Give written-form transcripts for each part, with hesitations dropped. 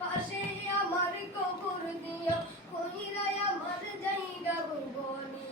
পাশে আমার কবর দিও কইরাই আমার জায়গা হইব নি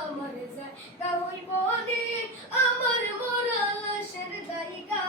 আমার জায়গা হইব নি আমার মরা লাশের জায়গা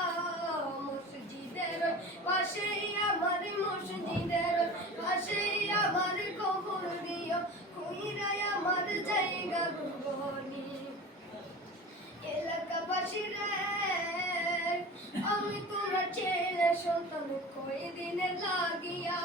মসজিদের পাশে আমার মসজিদের পাশে আমার কবর দিও কইরাই আমার জায়গা হইব নি এলাকাবাসী রে আমি তোমরা ছেলে সন্তান কয়দিনে লাগিয়া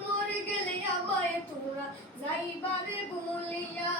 মরে গেলে আমায় তোমরা যাইবারে বলিয়া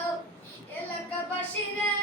এলাকাবাসী রে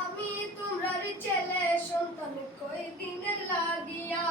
আমি তোমরা ছেলে সন্তান কয়দিনে লাগিয়া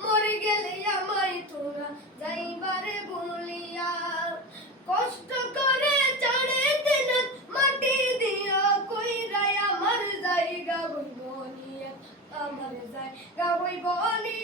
মরে গেলে আমায় তোমরা যাইবারে বলিয়া কষ্ট করে চাড়ে দিন মাটি দিও কইরাই আমার জায়গা হইব নি আমার জায়গা হইব নি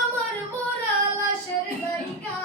আমার মরা লাশের জায়গা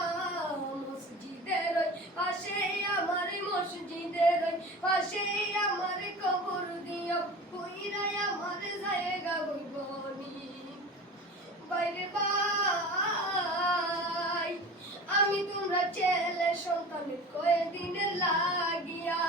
মসজিদের পাশে আমার মসজিদের পাশে আমার কবর দিও কইরাই আমার জায়গা হইব নি বাইরে ভাই আমি তোমরা ছেলে সন্তান কয়দিনে লাগিয়া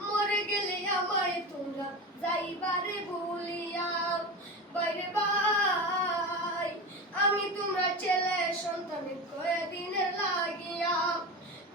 মরে গেলে আমায় তোমরা যাইবারে বলিয়া বাইরে ভাই আমি তোমরা ছেলে সন্তান কয়দিনে লাগিয়া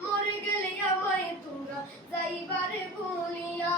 মরে গেলে আমায় তোমরা যাইবারে বলিয়া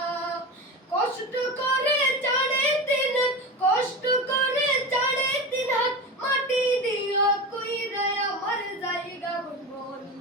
কষ্ট করে চাড়ে দিন কষ্ট করে চাড়ে দিন হাত মাটি দিও কইরাই আমার জায়গা হইব নি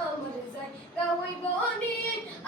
আমার জায়গা হইব নি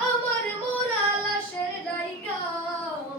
আমার মরা লাশের জায়গা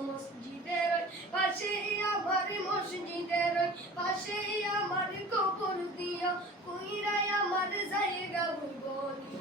মসজিদের পাশে আমার মসজিদের পাশে আমার কবর দিও কইরাই আমার জায়গা হইব নি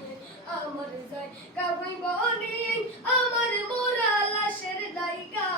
আমার জায়গা হইব নি আমার মরা লাশের জায়গা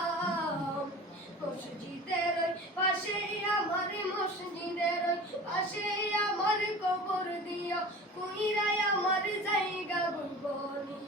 মসজিদের পাশে আমার মসজিদের পাশে আমার কবর দিও কইরাই আমার জায়গা হইব নি।